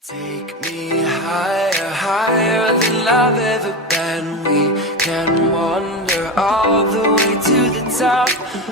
Take me higher, higher than I've ever been. We can wander all the way to the top.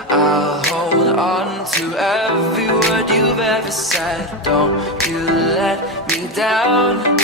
I'll hold on to every word you've ever said. Don't you let me down.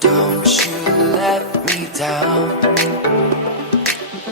Don't you let me down.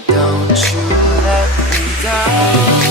Don't you let me down.